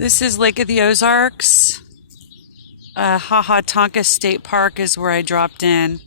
This is Lake of the Ozarks. Tonka State Park is where I dropped in.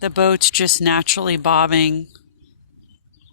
The boat's just naturally bobbing.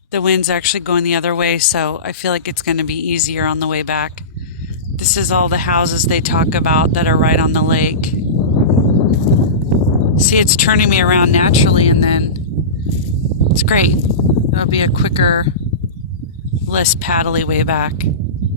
The wind's actually going the other way, so I feel like it's going to be easier on the way back. This is all the houses they talk about that are right on the lake. See, it's turning me around naturally, and then it's great. It'll be a quicker, less paddly way back.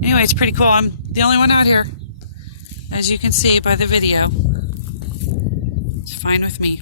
Anyway, it's pretty cool. I'm the only one out here, as you can see by the video. It's fine with me.